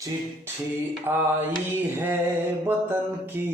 चिट्ठी आई है वतन की,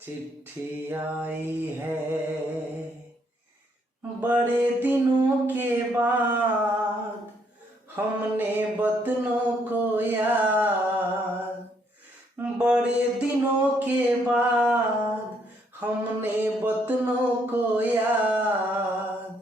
चिट्ठी आई है बड़े दिनों के बाद, हमने वतनों को याद, बड़े दिनों के बाद हमने वतनों को याद,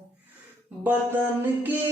वतन की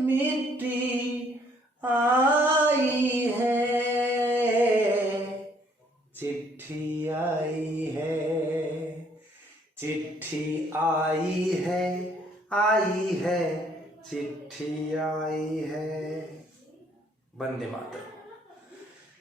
मिट्टी आई है, चिट्ठी आई है, चिट्ठी आई है, चिट्ठी आई है। वंदे मातरम।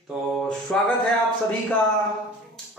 तो स्वागत है आप सभी का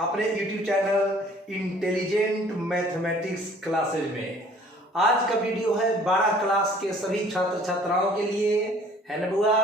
अपने YouTube channel intelligent mathematics classes में। आज का वीडियो है 12 क्लास के सभी छात्र छात्राओं के लिए, है ना बुआ?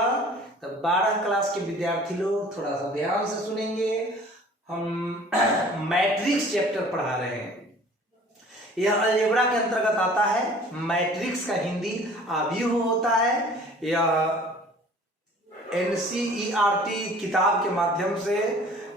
तो 12 क्लास के विद्यार्थी लोग थोड़ा सा ध्यान से सुनेंगे। हम मैट्रिक्स चैप्टर पढ़ा रहे हैं। यह अलजेब्रा के अंतर्गत आता है। मैट्रिक्स का हिंदी अवयव होता है। यह NCERT किताब के माध्यम से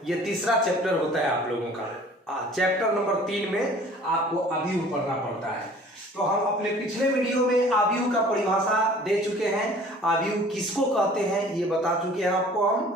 यह तीसरा चैप्टर होता है आप लोगों का। चैप्टर नंबर 3 में आपको अवयव पढ़ना पड़ता है। तो हम अपने पिछले वीडियो में अवयव का परिभाषा दे चुके हैं। अवयव किसको कहते हैं ये बता चुके हैं आपको। हम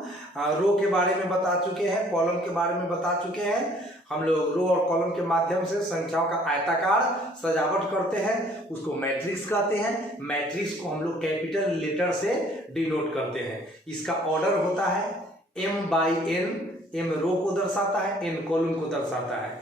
रो के बारे में बता चुके हैं, कॉलम के बारे में बता चुके हैं। हम लोग रो और कॉलम के माध्यम से संख्याओं का आयताकार सजावट करते हैं, उसको मैट्रिक्स कहते हैं। मैट्रिक्स को हम लोग कैपिटल लेटर से डिनोट करते हैं। इसका ऑर्डर होता है M/N। M रो को दर्शाता है, N कॉलम को दर्शाता है।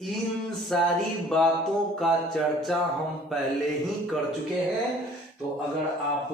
इन सारी बातों का चर्चा हम पहले ही कर चुके हैं। तो अगर आप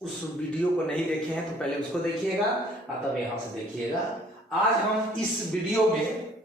उस वीडियो को नहीं देखे हैं तो पहले उसको देखिएगा, तब यहां से देखिएगा। आज हम इस वीडियो में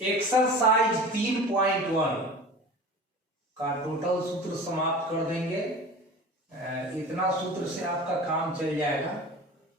एक्सरसाइज 3.1 का टोटल सूत्र समाप्त कर देंगे। इतना सूत्र से आपका काम चल जाएगा,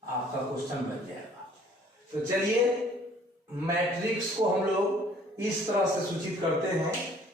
आपका क्वेश्चन बन जाएगा। तो चलिए, मैट्रिक्स को हम लोग इस तरह से सूचित करते हैं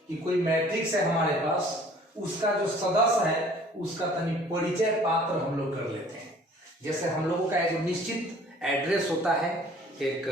कि कोई मैट्रिक्स है हमारे पास, उसका जो सदस्य है उसका तनी परिचय पात्र हम लोग कर लेते हैं। जैसे हम लोगों का एक निश्चित एड्रेस होता है, एक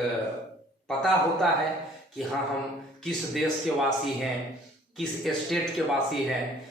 पता होता है कि हाँ हम किस देश के वासी हैं, किस स्टेट के वासी हैं,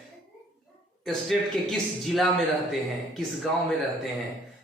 स्टेट के किस जिला में रहते हैं, किस गांव में रहते हैं,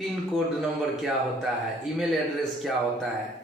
पिन कोड नंबर क्या होता है, ईमेल एड्रेस क्या होता है,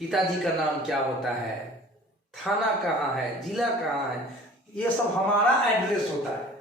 पिताजी का नाम क्या होता है, थाना कहाँ है, जिला कहाँ है, ये सब हमारा एड्रेस होता है।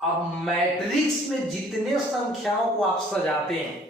अब मैट्रिक्स में जितने संख्याओं को आप सजाते हैं,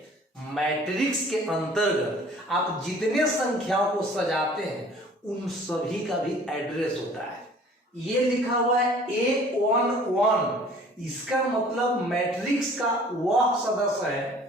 मैट्रिक्स के अंतर्गत आप जितने संख्याओं को सजाते हैं उन सभी का भी एड्रेस होता है। ये लिखा हुआ है A11, इसका मतलब मैट्रिक्स का वह सदस्य है,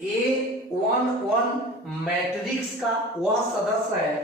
A11 मैट्रिक्स का वह सदस्य है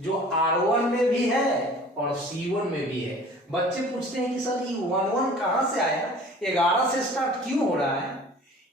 जो R1 में भी है और C1 में भी है। बच्चे पूछते हैं कि सर ये 11 कहां से आया, 11 से स्टार्ट क्यों हो रहा है,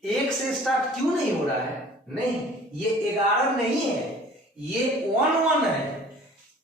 1 से स्टार्ट क्यों नहीं हो रहा है? नहीं, ये 11 नहीं है, ये 11 है।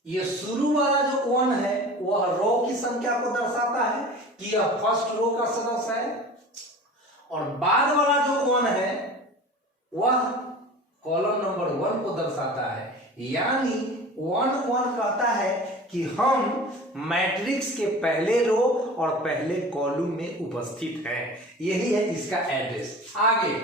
ये शुरू वाला जो 1 है वह रो की संख्या को दर्शाता है कि यह फर्स्ट रो का सदस्य है, और बाद वाला जो 1 है वह कॉलम नंबर 1 को दर्शाता है। यानी 1 कहता है कि हम मैट्रिक्स के पहले रो और पहले कॉलम में उपस्थित हैं। यही है इसका एड्रेस। आगे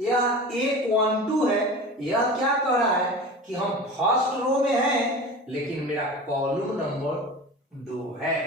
यह A12 है, यह क्या कह रहा है कि हम फर्स्ट रो में हैं लेकिन मेरा कॉलम नंबर 2 है।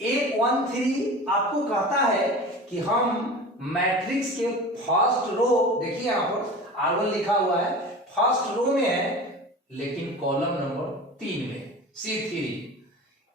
A13 आपको कहता है कि हम मैट्रिक्स के फर्स्ट रो, देखिए यहां पर R1 लिखा हुआ है, फर्स्ट रो में है लेकिन कॉलम नंबर 3 में, C3।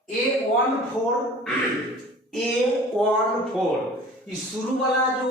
A14 इस शुरू वाला जो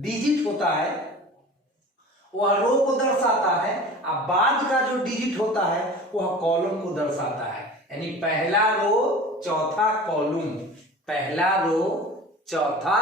डिजिट होता है वह रो को दर्शाता है, और बाद का जो डिजिट होता है वह कॉलम को दर्शाता है। यानी पहला रो चौथा कॉलम, पहला रो चौथा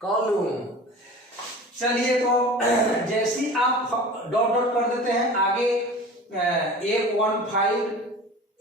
कॉलम। चलिए, तो जैसी आप डॉट डॉट कर देते हैं आगे A15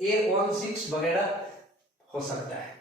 A16 वगैरह हो सकता है।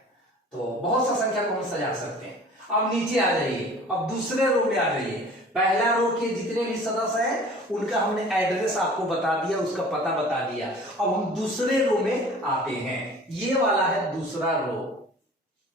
तो बहुत सा संख्या को हम सजा सकते हैं। अब नीचे आ जाइए, अब दूसरे रो में आ जाइए। पहला रो के जितने भी सदस्य हैं उनका हमने एड्रेस आपको बता दिया, उसका पता बता दिया। अब हम दूसरे रो में आते हैं। ये वाला है दूसरा रो,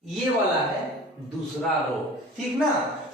ये वाला है दूसरा रो, ठीक ना।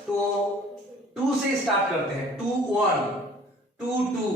तो 2 से स्टार्ट करते हैं। 2 1 2 2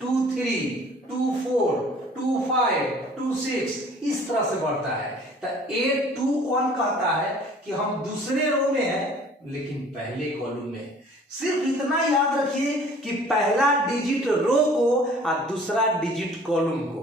2 3 2 4 2 5 2 6 इस तरह से बढ़ता है। तो 8 2 1 कहता है कि हम दूसरे रो में हैं लेकिन पहले कॉलम में। सिर्फ इतना याद रखिए कि पहला डिजिट रो को और दूसरा डिजिट कॉलम को।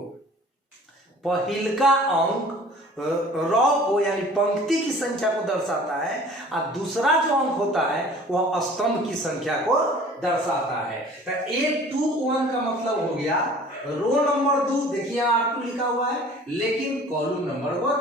पहिलका अंक रो को यानी पंक्ति की संख्या को दर्शाता है और दूसरा जो अंक होता है वह स्तंभ की संख्या को दर्शाता है। तो 8 2 1 का मतलब हो गया रो नंबर 2, देखिए R2 लिखा हुआ है लेकिन कॉलम नंबर 1।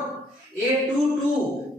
8 2 2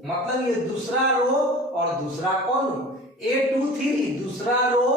मतलब ये दूसरा रो और दूसरा कॉलम। 8 2 3 दूसरा रो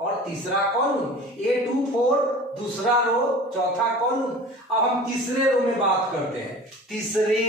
और तीसरा कॉलम। 8 2 4 दूसरा रो चौथा कॉलम। अब हम तीसरे रो में बात करते हैं, तीसरे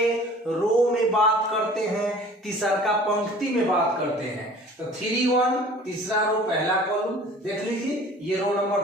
रो में बात करते हैं, तीसरा पंक्ति में बात करते हैं। तो 3 1 तीसरा रो पहला कॉलम, देख लीजिए ये रो नंबर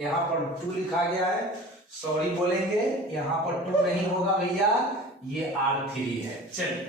यहाँ पर 2 लिखा गया है, सॉरी बोलेंगे यहाँ पर 2 नहीं होगा भैया, ये R3 है। चलिए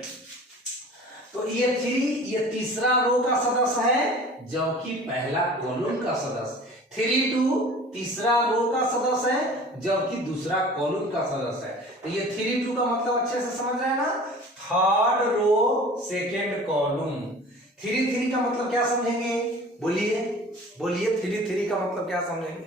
तो ये 3 ये तीसरा रो का सदस्य है जबकि पहला कॉलम का सदस्य। 3 2 तीसरा रो का सदस्य है जबकि दूसरा कॉलम का सदस्य है। तो ये 3 2 का मतलब अच्छे से समझ रहे हैं ना, थर्ड रो सेकेंड कॉलम। 3 3 का मतलब क्या समझेंगे, बोलिए बोलिए 3 3 का मतलब क्या समझेंगे।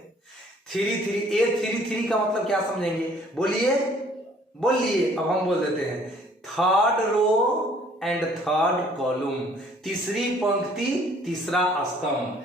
3 3 3 3 का मतलब क्या समझेंगे, बोलिए बोलिए। अब हम बोल देते हैं third row and third column, तीसरी पंक्ति तीसरा स्तंभ।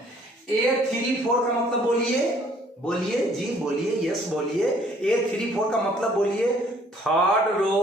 3 4 का मतलब बोलिए बोलिए जी बोलिए, यस बोलिए। 3 4 का मतलब बोलिए third row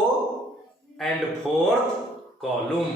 and fourth column.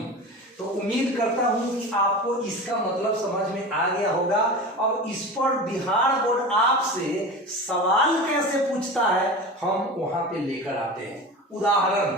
तो उम्मीद करता हूं कि आपको इसका मतलब समझ में आ गया होगा। अब इस पर बिहार बोर्ड आपसे सवाल कैसे पूछता है हम वहां पे लेकर आते हैं उदाहरण।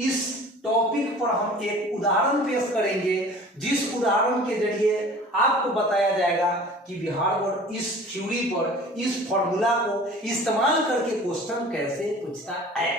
इस टॉपिक पर हम एक उदाहरण पेश करेंगे जिस उदाहरण के जरिए आपको बताया जाएगा कि बिहार बोर्ड इस थ्योरी पर इस फॉर्मूला को इस्तेमाल करके क्वेश्चन कैसे पूछता है।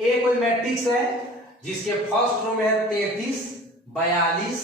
एक कोई मैट्रिक्स है जिसके फर्स्ट रो में है 33 42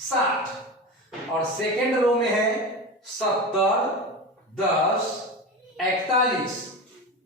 60 और सेकेंड रो में है 70 10 41।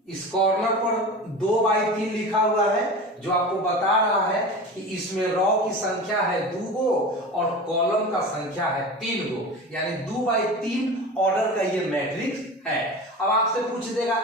इस कॉर्नर पर 2/3 लिखा हुआ है जो आपको बता रहा है कि इसमें रो की संख्या है 2 गो और कॉलम का संख्या है 3 गो, यानी 2/3 ऑर्डर का ये मैट्रिक्स है। अब आपसे पूछ देगा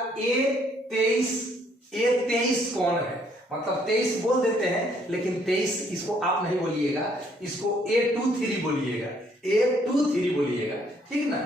A23 कौन है, मतलब 23 बोल देते हैं लेकिन 23 इसको आप नहीं बोलिएगा, इसको A23 बोलिएगा, A23 बोलिएगा, ठीक ना।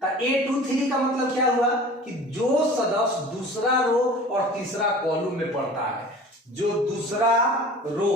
A23 का मतलब क्या हुआ कि जो सदस्य दूसरा रो और तीसरा कॉलम में पड़ता है, जो दूसरा रो,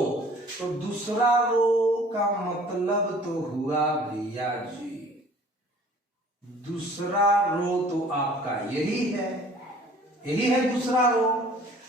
तो दूसरा रो का मतलब तो हुआ भैया जी दूसरा रो तो आपका यही है दूसरा रो।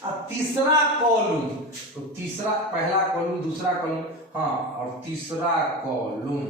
और तीसरा कॉलम तो तीसरा, पहला कॉलम दूसरा कॉलम, हाँ, और तीसरा कॉलम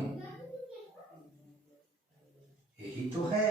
यही तो है।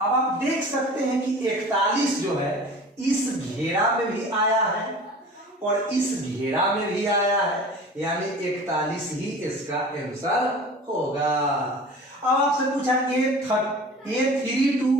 अब आप देख सकते हैं कि 41 जो है इस घेरा में भी आया है और इस घेरा में भी आया है, यानी 41 ही इसका आंसर होगा। अब आपसे पूछा A32,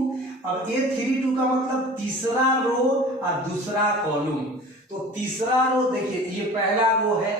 अब A32 का मतलब तीसरा रो और दूसरा कॉलम। तो तीसरा रो देखिए, ये पहला रो है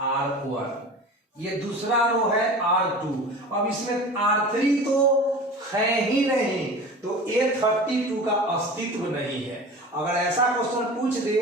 R1, ये दूसरा रो है R2, अब इसमें R3 तो है ही नहीं, तो A32 का अस्तित्व नहीं है। अगर ऐसा क्वेश्चन पूछ दे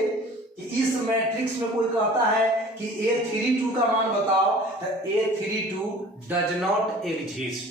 कि इस मैट्रिक्स में कोई कहता है कि A32 का मान बताओ, तो A32 does not exist,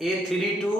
A32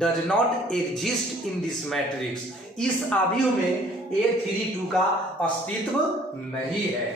does not exist in this matrix. इस आव्यूह में A32 का अस्तित्व नहीं है।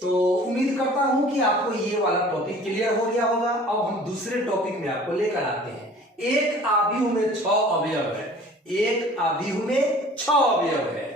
तो उम्मीद करता हूं कि आपको ये वाला टॉपिक क्लियर हो गया होगा। अब हम दूसरे टॉपिक में आपको लेकर आते हैं। एक आव्यूह में 6 अवयव है, एक आव्यूह में 6 अवयव है,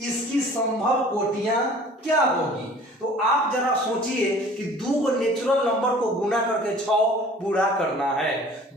इसकी संभव कोटियां क्या होगी। तो आप जरा सोचिए कि 2 नेचुरल नंबर को गुना करके 6 पूरा करना है।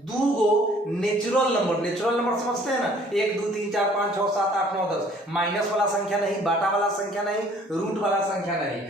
2 नेचुरल नंबर समझते हैं ना, 1 2 3 4 5 6 7 8 9 10, माइनस वाला संख्या नहीं, बाटा वाला संख्या नहीं, रूट वाला संख्या नहीं,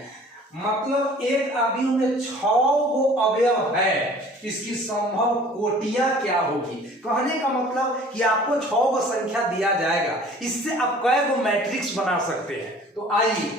मतलब एक अवयव में 6 गो अवयव है, इसकी संभव कोटियां क्या होगी। कहने का मतलब कि आपको 6 गो संख्या दिया जाएगा, इससे आप कै गो मैट्रिक्स बना सकते हैं। तो आइए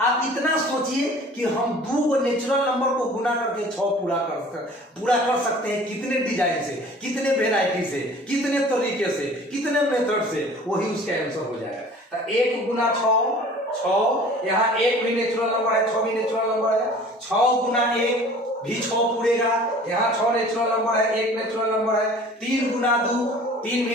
आप इतना सोचिए कि हम 2 नेचुरल नंबर को गुना करके 6 पूरा कर सकते हैं, कितने डिजाइन से, कितने वेराइटी से, कितने तरीके से, कितने मेथड से, वही उसका आंसर हो जाएगा। तो 1 गुना 6, यहाँ 1 भी नेचुरल नंबर है, 6 भी नेचुरल नंबर है, 6 गुना 1 भी 6 पूरेगा, यहाँ 6 नेचुरल नंबर है, 1 नेचुरल नंबर है, 3 गुना 2, 3 भी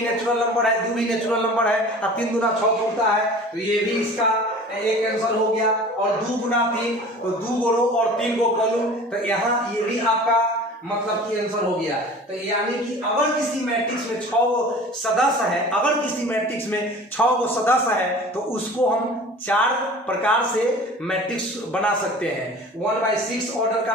नेचुरल नंबर है, 2 भी नेचुरल नंबर है, अब 3 गुना 6 पूरता है, तो ये भी इसका एक आंसर हो गया। और 2 गुना 3, तो 2 गो रो और 3 गो कॉलम, तो यहाँ ये भी आपका मतलब कि आंसर हो गया। तो यानी कि अगर किसी मैट्रिक्स में 6 गो सदस्य है, अगर किसी मैट्रिक्स में 6 गो सदस्य है, तो उसको हम 4 प्रकार से मैट्रिक्स बना सकते हैं। 1/6 ऑर्डर का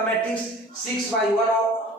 मैट्रिक्स, 6/1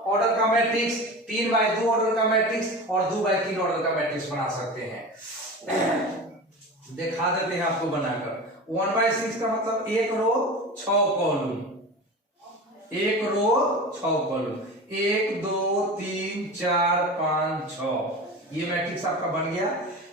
ऑर्डर का मैट्रिक्स, 3/2 ऑर्डर का मैट्रिक्स और 2/3 ऑर्डर का मैट्रिक्स बना सकते हैं। दिखा देते हैं आपको बनाकर। 1/6 का मतलब 1 रो 6 कॉलम, 1 रो 6 कॉलम, 1 2 3 4 5 6, ये मैट्रिक्स आपका बन गया।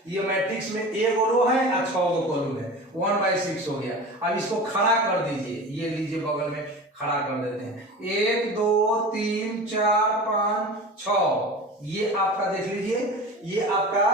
ये मैट्रिक्स में 1 रो है और 6 गो कॉलम है, 1/6 हो गया। अब इसको खड़ा कर दीजिए, ये लीजिए बगल में खड़ा कर देते हैं, 1 2 3 4 5 6, ये आपका देख लीजिए, ये आपका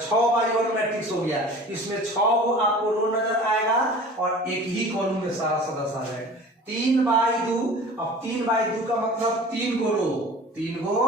6/1 मैट्रिक्स हो गया। इसमें 6 को आपको रो नजर आएगा और एक ही कॉलम में सारा सदस्य आ जाएगा। 3/2, अब 3/2 का मतलब 3 गो रो, 3 गो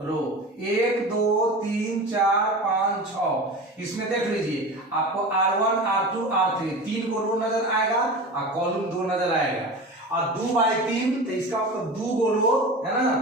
रो, 1 2 3 4 5 6, इसमें देख लीजिए आपको R1 R2 R3 3 गो रो नजर आएगा और कॉलम 2 नजर आएगा। और 2/3, तो इसका मतलब 2 गो रो है ना,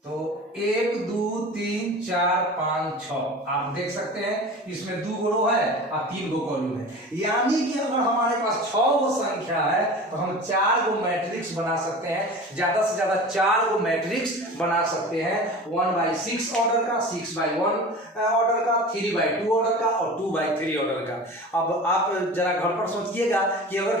तो 1 2 3 4 5 6, आप देख सकते हैं इसमें 2 गो रो है और 3 गो कॉलम है। यानी कि अगर हमारे पास 6 गो संख्या है तो हम 4 गो मैट्रिक्स बना सकते हैं, ज्यादा से ज्यादा 4 गो मैट्रिक्स बना सकते हैं। 1/6 ऑर्डर का, 6/1 ऑर्डर का, 3/2 ऑर्डर का और 2/3 ऑर्डर का। अब आप जरा घर पर सोचिएगा कि अगर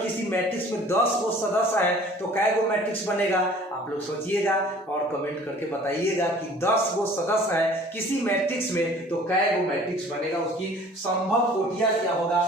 किसी मैट्रिक्स में 10 गो सदस्य है तो कै गो मैट्रिक्स बनेगा, आप लोग सोचिएगा और कमेंट करके बताइएगा कि 10 गो सदस्य है किसी मैट्रिक्स में तो कै गो मैट्रिक्स बनेगा, उसकी संभव कोटियां क्या होगा,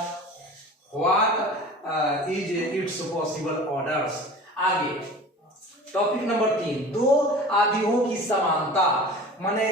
what is it's possible orders. आगे टॉपिक नंबर 3, 2 आव्यूहों की समानता, माने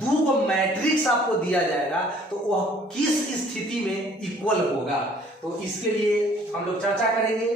2 मैट्रिक्स आपको दिया जाएगा तो वह किस स्थिति में इक्वल होगा। तो इसके लिए हम लोग चर्चा करेंगे।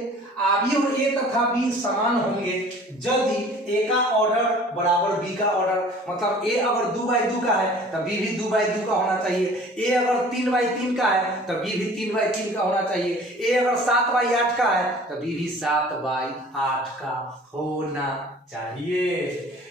अवयव A तथा B समान होंगे यदि A का ऑर्डर बराबर B का ऑर्डर, मतलब A अगर 2/2 का है तो B भी 2/2 का होना चाहिए, A अगर 3/3 का है तो B भी 3/3 का होना चाहिए, A अगर 7/8 का है तो B भी 7/8 का होना चाहिए।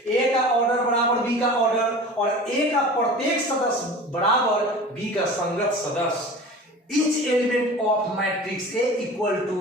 A का ऑर्डर बराबर B का ऑर्डर और A का प्रत्येक सदस्य बराबर B का संगत सदस्य। Each element of matrix A equal to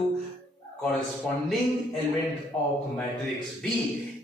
corresponding element of matrix B।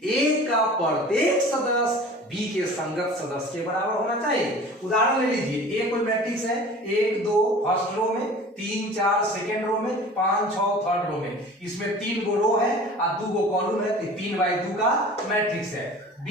A का प्रत्येक सदस्य B के संगत सदस्य के बराबर होना चाहिए। उदाहरण ले लीजिए, A कोई मैट्रिक्स है, 1 2 फर्स्ट रो में, 3 4 सेकेंड रो में, 5 6 थर्ड रो में, इसमें 3 गो रो है और 2 गो कॉलम है, तो 3/2 का मैट्रिक्स है। B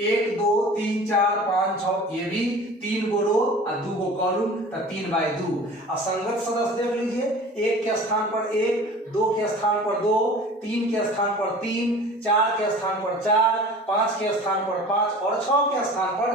1 2 3 4 5 6, ये भी 3 गो रो और 2 गो कॉलम, तो 3/2। और संगत सदस्य देख लीजिए, 1 के स्थान पर 1, 2 के स्थान पर 2, 3 के स्थान पर 3, 4 के स्थान पर 4, 5 के स्थान पर 5 और 6 के स्थान पर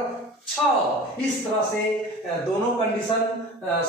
6। इस तरह से दोनों कंडीशन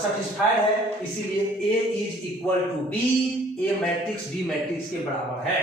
सेटिस्फाइड है, इसीलिए A is equal to B, A matrix B matrix के बराबर है।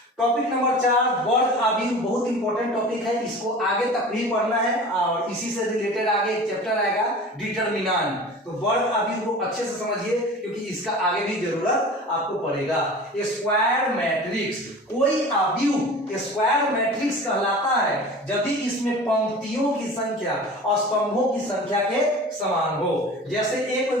टॉपिक नंबर 4, वर्ग अवयव, बहुत इंपॉर्टेंट टॉपिक है, इसको आगे तक भी पढ़ना है और इसी से रिलेटेड आगे एक चैप्टर आएगा डिटरमिनेंट। तो वर्ग अवयव को अच्छे से समझिए क्योंकि इसका आगे भी जरूरत आपको आपको पड़ेगा। स्क्वायर मैट्रिक्स, कोई अवयव स्क्वायर मैट्रिक्स कहलाता है यदि इसमें पंक्तियों की संख्या और स्तंभों की संख्या के समान हो। जैसे एक कोई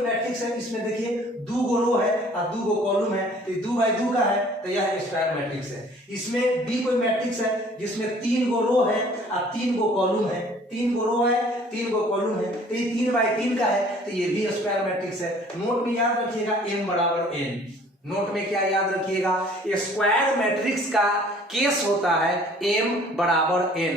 मैट्रिक्स है, इसमें देखिए 2 गो रो है और 2 गो कॉलम है, तो 2 बाई 2 का है, तो यह स्क्वायर मैट्रिक्स है। इसमें बी कोई मैट्रिक्स है जिसमें 3 गो रो है और 3 गो कॉलम है, 3 गो रो है 3 गो कॉलम है, तो ये 3 बाई 3 का है, तो ये भी स्क्वायर मैट्रिक्स है। नोट में याद रखिएगा m बराबर n। नोट में क्या याद रखिएगा, स्क्वायर मैट्रिक्स का केस होता है m बराबर n।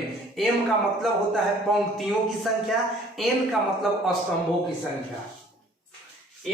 m का मतलब होता है पंक्तियों की संख्या, n का मतलब स्तंभों की संख्या।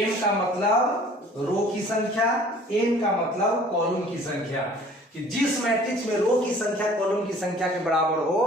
m का मतलब रो की संख्या, n का मतलब कॉलम की संख्या। कि जिस मैट्रिक्स में रो की संख्या कॉलम की संख्या के बराबर हो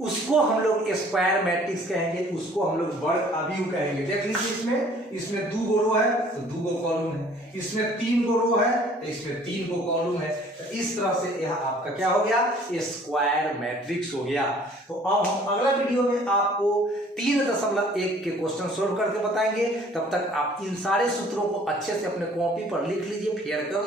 उसको हम लोग स्क्वायर मैट्रिक्स कहेंगे, उसको हम लोग वर्ग अवयव कहेंगे। देख लीजिए इसमें 2 गो रो है तो 2 गो कॉलम है, इसमें 3 गो रो है तो इसमें 3 गो कॉलम है। तो इस तरह से यह आपका क्या हो गया, स्क्वायर मैट्रिक्स हो गया। तो अब हम अगला वीडियो में आपको 3.1 के क्वेश्चन सोल्व करके बताएंगे। तब तक आप इन सारे सूत्रों को अच्छे से अपने कॉपी पर लिख लीजिए, फेयर कर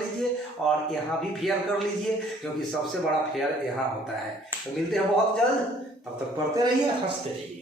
लीजिए और यहाँ भी फेयर कर लीजिए, क्योंकि सबसे बड़ा फेयर यहाँ होता है। तो मिलते हैं बहुत जल्द, तब तक पढ़ते रहिए, हंसते रहिए।